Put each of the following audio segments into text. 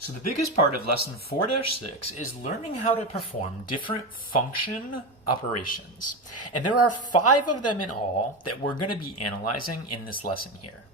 So the biggest part of lesson 4-6 is learning how to perform different function operations. And there are 5 of them in all that we're going to be analyzing in this lesson here.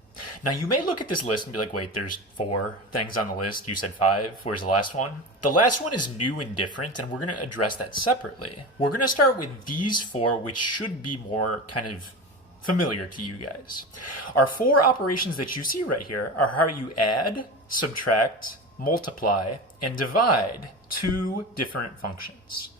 Now you may look at this list and be like, wait, there's 4 things on the list. You said 5. Where's the last one? The last one is new and different, and we're going to address that separately. We're going to start with these 4, which should be more kind of familiar to you guys. Our 4 operations that you see right here are how you add, subtract, multiply, and divide 2 different functions.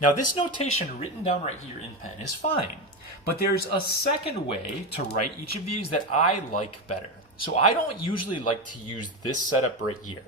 Now this notation written down right here in pen is fine, but there's a second way to write each of these that I like better. So I don't usually like to use this setup right here.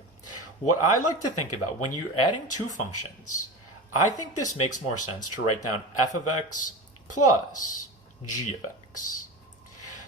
What I like to think about when you're adding 2 functions, I think this makes more sense to write down f of x plus g of x.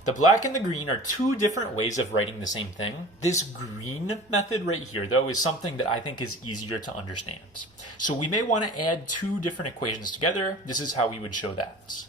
The black and the green are 2 different ways of writing the same thing. This green method right here, though, is something that I think is easier to understand. So we may want to add 2 different equations together. This is how we would show that.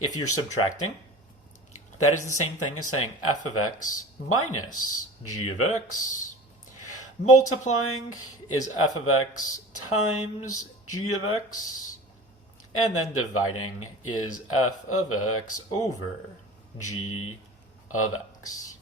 If you're subtracting, that is the same thing as saying f of x minus g of x. Multiplying is f of x times g of x. And then dividing is f of x over g of x.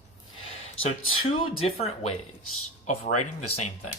So 2 different ways of writing the same thing.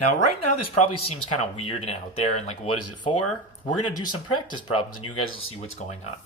Now right now this probably seems kind of weird and out there and like, what is it for? We're going to do some practice problems and you guys will see what's going on.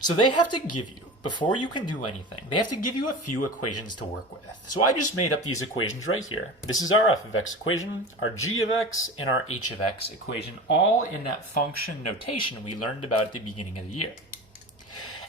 So they have to give you, before you can do anything, they have to give you a few equations to work with. So I just made up these equations right here. This is our f of x equation, our g of x, and our h of x equation, all in that function notation we learned about at the beginning of the year.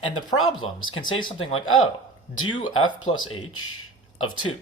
And the problems can say something like, oh, do f plus h of 2.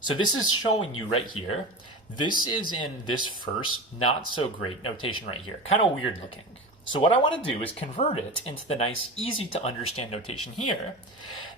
So this is showing you right here. This is in this first not so great notation right here. Kind of weird looking. So what I want to do is convert it into the nice, easy to understand notation here.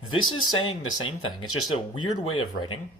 This is saying the same thing. It's just a weird way of writing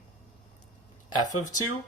f of 2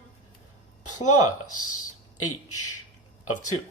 plus h of 2.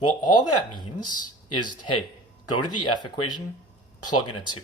Well, all that means is, hey, go to the f equation, plug in a 2.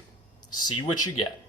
See what you get.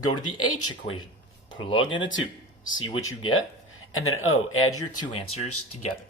Go to the h equation, plug in a 2. See what you get. And then, add your 2 answers together.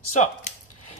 So,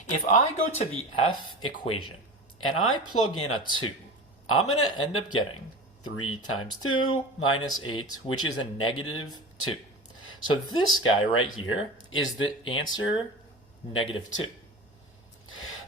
if I go to the f equation and I plug in a 2, I'm going to end up getting 3 times 2 minus 8, which is a negative 2. So this guy right here is the answer, negative 2.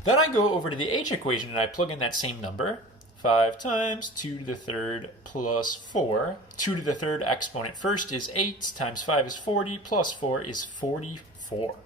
Then I go over to the h equation and I plug in that same number, 5 times 2 to the 3rd plus 4. 2 to the 3rd exponent first is 8, times 5 is 40, plus 4 is 44.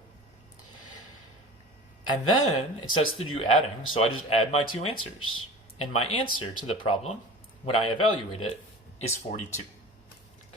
And then it says to do adding, so I just add my 2 answers. And my answer to the problem, when I evaluate it, is 42.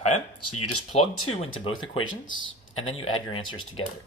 Okay, so you just plug 2 into both equations, and then you add your answers together.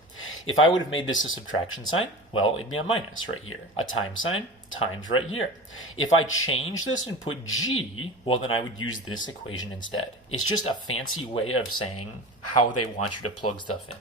If I would have made this a subtraction sign, well, it'd be a minus right here. A times sign, times right here. If I change this and put g, well, then I would use this equation instead. It's just a fancy way of saying how they want you to plug stuff in.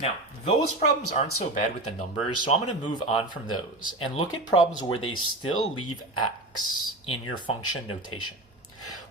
Now, those problems aren't so bad with the numbers, so I'm going to move on from those and look at problems where they still leave x in your function notation.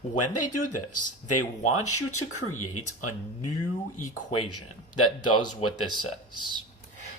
When they do this, they want you to create a new equation that does what this says.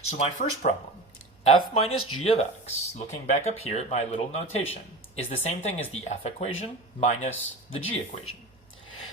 So my first problem, f minus g of x, looking back up here at my little notation, is the same thing as the f equation minus the g equation.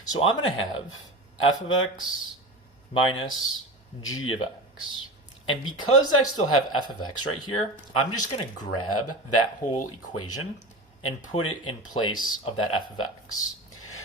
So I'm going to have f of x minus g of x. And because I still have f of x right here, I'm just going to grab that whole equation and put it in place of that f of x.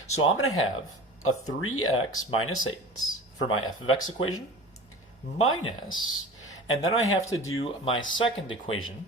So I'm going to have a 3x minus 8 for my f of x equation, minus, and then I have to do my second equation,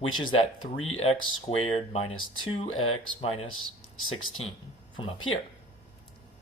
which is that 3x squared minus 2x minus 16 from up here.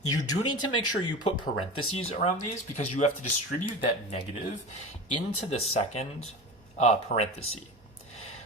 You do need to make sure you put parentheses around these because you have to distribute that negative into the second parenthesis.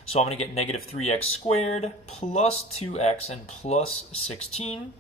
So I'm going to get negative 3x squared plus 2x and plus 16.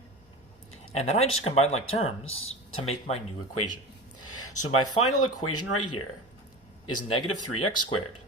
And then I just combine like terms to make my new equation. So my final equation right here is negative 3x squared.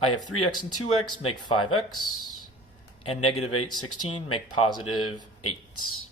I have 3x and 2x make 5x, and negative 8, 16 make positive 8.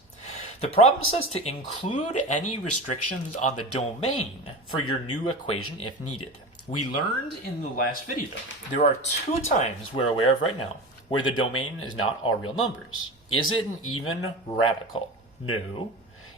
The problem says to include any restrictions on the domain for your new equation if needed. We learned in the last video, there are 2 times we're aware of right now where the domain is not all real numbers. Is it an even radical? No.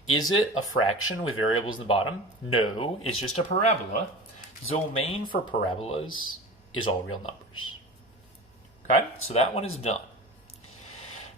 Is it a fraction with variables in the bottom? No. It's just a parabola. Domain for parabolas is all real numbers. Okay, so that one is done.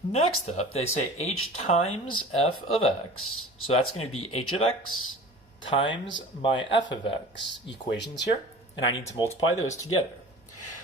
Next up, they say h times f of x. So that's going to be h of x times my f of x equations here. And I need to multiply those together.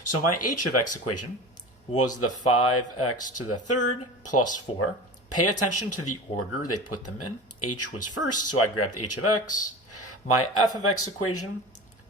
So my h of x equation was the 5x to the third plus 4. Pay attention to the order they put them in. H was first, so I grabbed h of x. My f of x equation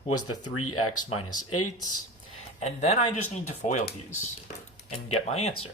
was the 3x minus 8. And then I just need to FOIL these and get my answer.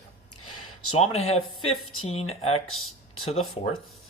So I'm going to have 15x to the fourth.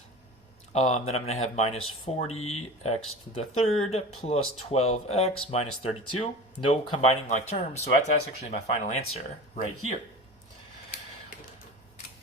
Then I'm going to have minus 40x to the third plus 12x minus 32. No combining like terms, so that's actually my final answer right here.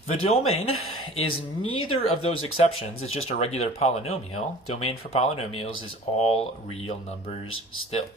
The domain is neither of those exceptions. It's just a regular polynomial. Domain for polynomials is all real numbers still.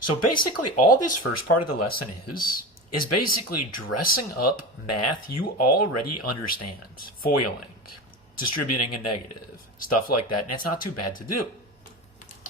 So basically all this first part of the lesson is basically dressing up math you already understand. Foiling, distributing a negative, stuff like that, and it's not too bad to do.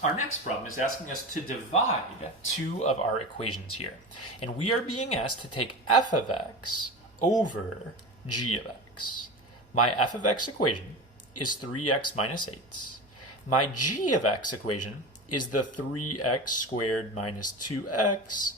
Our next problem is asking us to divide 2 of our equations here. And we are being asked to take f of x over g of x. My f of x equation is 3x minus 8. My g of x equation is the 3x squared minus 2x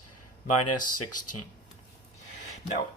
minus 16. Now,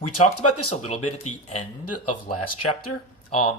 we talked about this a little bit at the end of last chapter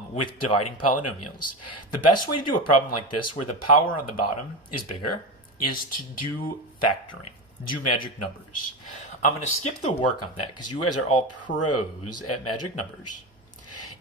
with dividing polynomials. The best way to do a problem like this, where the power on the bottom is bigger, is to do factoring, do magic numbers. I'm going to skip the work on that because you guys are all pros at magic numbers.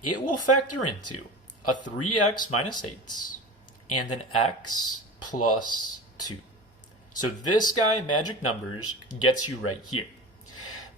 It will factor into a 3x minus 8 and an x plus 2. So this guy, magic numbers, gets you right here.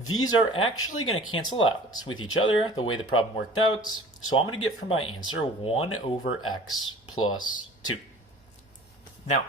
These are actually going to cancel out with each other the way the problem worked out. So I'm going to get for my answer 1 over x plus 2. Now,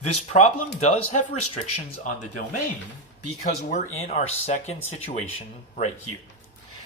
this problem does have restrictions on the domain because we're in our second situation right here.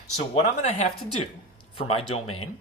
So what I'm going to have to do for my domain,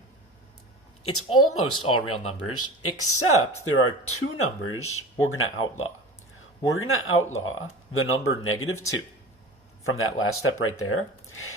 it's almost all real numbers, except there are 2 numbers we're going to outlaw. We're going to outlaw the number -2. From that last step right there.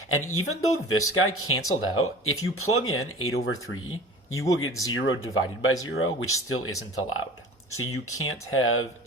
And even though this guy canceled out, if you plug in 8 over 3, you will get 0 divided by 0, which still isn't allowed. So you can't have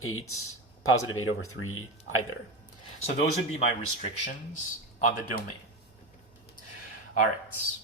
positive 8 over 3 either. So those would be my restrictions on the domain. All right.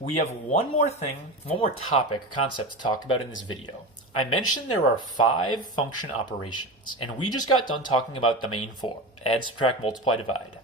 We have one more concept to talk about in this video. I mentioned there are 5 function operations, and we just got done talking about the main 4, add, subtract, multiply, divide.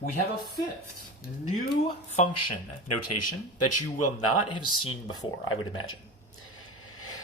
We have a 5th new function notation that you will not have seen before, I would imagine.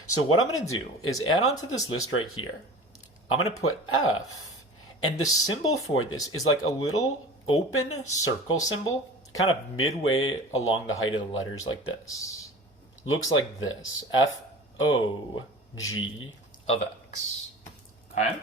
So what I'm going to do is add on to this list right here. I'm going to put f, and the symbol for this is like a little open circle symbol, kind of midway along the height of the letters like this. Looks like this, f-o-g of x. Okay?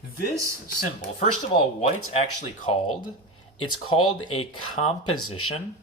This symbol, first of all, what it's actually called, it's called a composition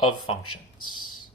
of functions.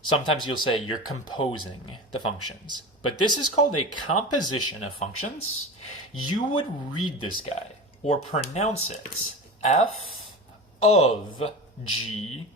Sometimes you'll say you're composing the functions, but this is called a composition of functions. You would read this guy or pronounce it f of g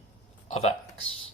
of x.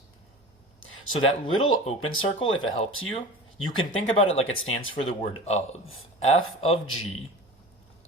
So that little open circle, if it helps you, you can think about it like it stands for the word of. F of g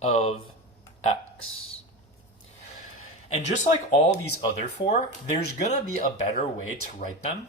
of x. And just like all these other 4, there's going to be a better way to write them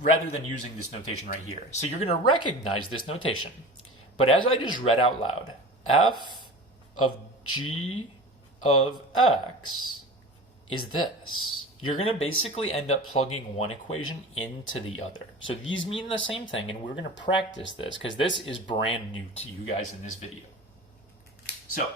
rather than using this notation right here. So you're going to recognize this notation. But as I just read out loud, f of g of x is this. You're going to basically end up plugging one equation into the other. So these mean the same thing, and we're going to practice this because this is brand new to you guys in this video. So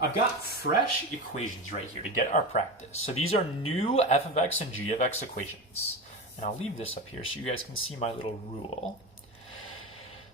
I've got fresh equations right here to get our practice. So these are new f of x and g of x equations. And I'll leave this up here so you guys can see my little rule.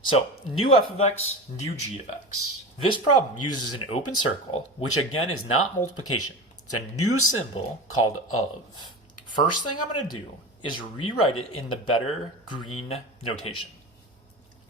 So new f of x, new g of x. This problem uses an open circle, which again is not multiplication. It's a new symbol called of. First thing I'm going to do is rewrite it in the better green notation.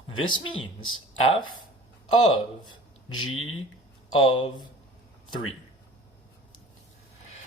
This means f of g of 3.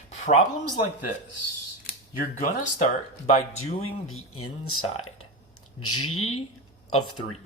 Problems like this, you're going to start by doing the inside. G of 3.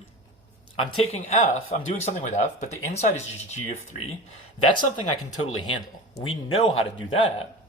I'm taking f, I'm doing something with f, but the inside is g of 3. That's something I can totally handle. We know how to do that.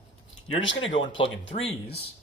You're just going to go and plug in 3's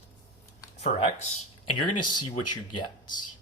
for x, and you're going to see what you get.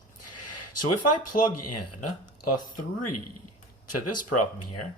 So if I plug in a 3 to this problem here,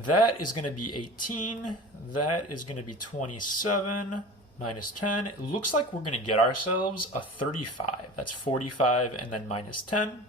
that is going to be 18, that is going to be 27, minus 10. It looks like we're going to get ourselves a 35. That's 45 and then minus 10.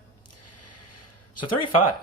So 35.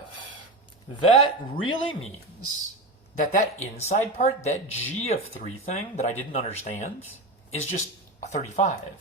That really means that that inside part, that g of 3 thing that I didn't understand, is just a 35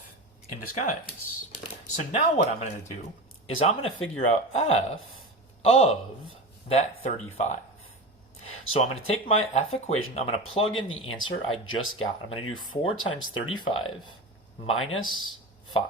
in disguise. So now what I'm going to do is I'm going to figure out f of that 35. So I'm going to take my f equation, I'm going to plug in the answer I just got. I'm going to do 4 times 35 minus 5.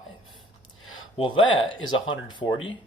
Well, that is 140.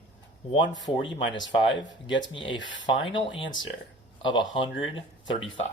140 minus 5 gets me a final answer of 135.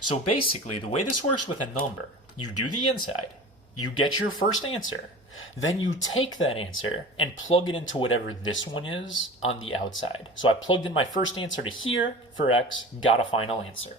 So basically, the way this works with a number, you do the inside, you get your first answer, then you take that answer and plug it into whatever this one is on the outside. So I plugged in my first answer to here for x, got a final answer.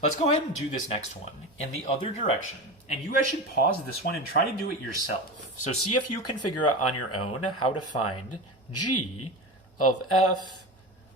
Let's go ahead and do this next one in the other direction. And you guys should pause this one and try to do it yourself. So see if you can figure out on your own how to find g of f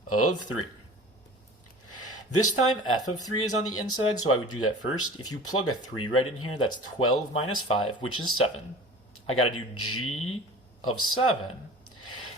of 3. This time f of 3 is on the inside, so I would do that first. If you plug a 3 right in here, that's 12 minus 5, which is 7. I got to do g of 7,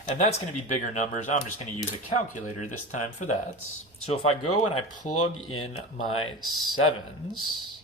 and that's going to be bigger numbers. I'm just going to use a calculator this time for that. So if I go and I plug in my 7's,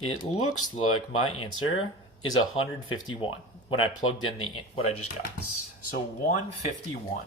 it looks like my answer is 151 when I plugged in what I just got. So 151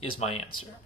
is my answer.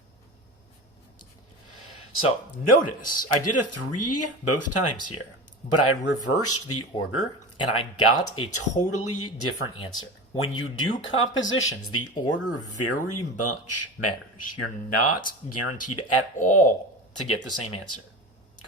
So notice I did a 3 both times here, but I reversed the order and I got a totally different answer. When you do compositions, the order very much matters. You're not guaranteed at all to get the same answer.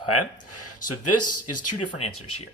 Okay? So this is 2 different answers here.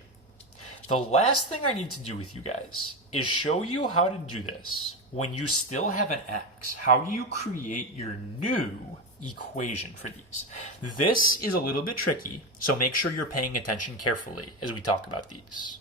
The last thing I need to do with you guys is show you how to do this when you still have an x. How do you create your new equation for these? This is a little bit tricky, so make sure you're paying attention carefully as we talk about these.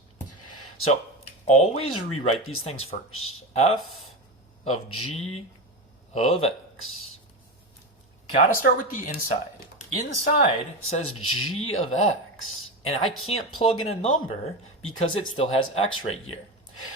So always rewrite these things first. F of g of x. Gotta start with the inside. Inside says g of x, and I can't plug in a number because it still has x right here.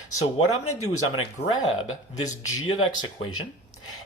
So what I'm going to do is I'm going to grab this g of x equation,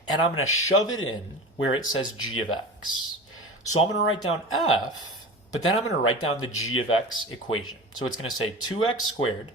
and I'm going to shove it in where it says g of x. So I'm going to write down f, but then I'm going to write down the g of x equation. So it's going to say 2x squared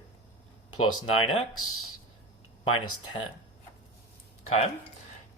plus 9x minus 10. Okay?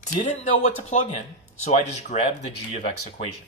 Didn't know what to plug in, so I just grabbed the g of x equation.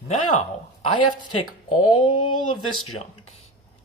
Now, I have to take all of this junk,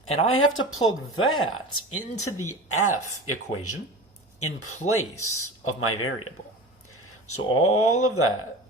and I have to plug that into the f equation in place of my variable. So all of that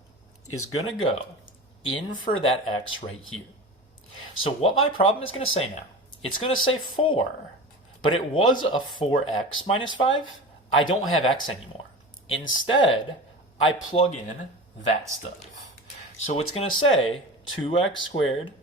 is going to go in for that x right here. So what my problem is going to say now, it's going to say 4, but it was a 4x minus 5. I don't have x anymore. Instead, I plug in that stuff. So it's going to say 2x squared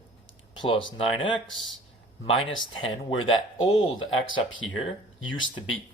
plus 9x minus 10, where that old x up here used to be.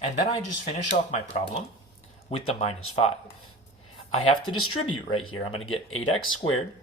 And then I just finish off my problem with the minus 5. I have to distribute right here. I'm going to get 8x squared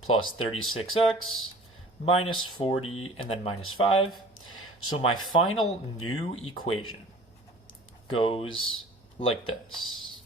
plus 36x minus 40 and then minus 5. So my final new equation goes like this.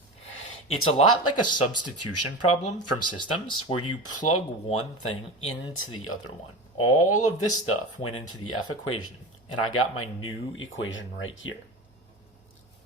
It's a lot like a substitution problem from systems where you plug one thing into the other one. All of this stuff went into the f equation, and I got my new equation right here.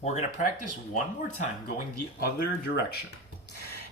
We're going to practice one more time going the other direction.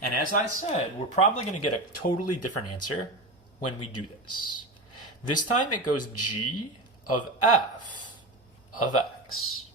And as I said, we're probably going to get a totally different answer when we do this. This time it goes g of f of x.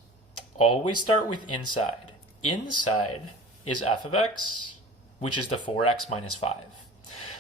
Always start with inside. Inside is f of x, which is the 4x minus 5.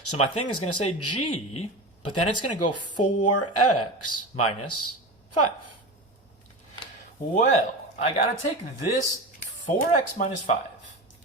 So my thing is going to say g, but then it's going to go 4x minus 5. Well, I got to take this 4x minus 5,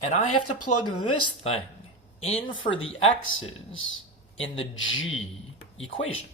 and I have to plug this thing in for the x's in the g equation.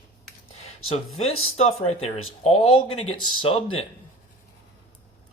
So this stuff right there is all going to get subbed in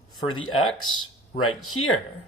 for the x right here,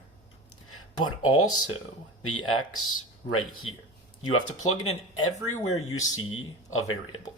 but also the x right here. You have to plug it in everywhere you see a variable.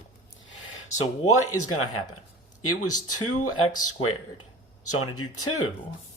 So what is going to happen? It was 2x squared. So I'm going to do 2,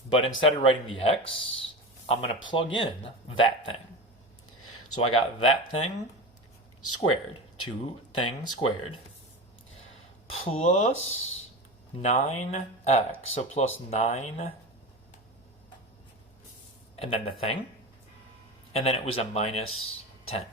but instead of writing the x, I'm going to plug in that thing. So I got that thing squared, 2 thing squared, plus 9x, so plus 9, and then the thing, and then it was a minus 10.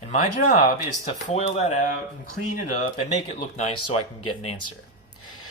And my job is to FOIL that out and clean it up and make it look nice so I can get an answer.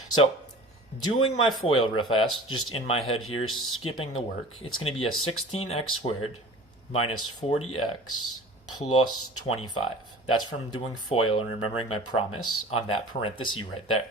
So doing my FOIL real fast, just in my head here, skipping the work, it's going to be a 16x squared minus 40x plus 25. That's from doing FOIL and remembering my promise on that parenthesis right there.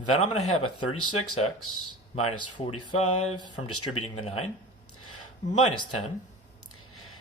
Then I'm going to have a 36x minus 45 from distributing the 9 minus 10.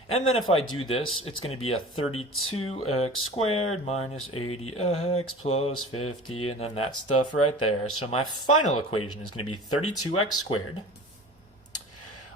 And then if I do this, it's going to be a 32x squared minus 80x plus 50, and then that stuff right there. So my final equation is going to be 32x squared.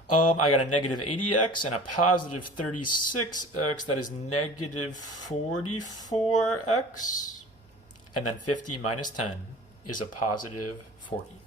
I got a negative 80x and a positive 36x. That is negative 44x. And then 50 minus 10 is a positive 40.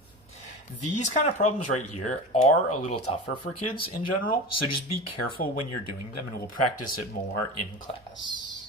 These kind of problems right here are a little tougher for kids in general, so just be careful when you're doing them, and we'll practice it more in class.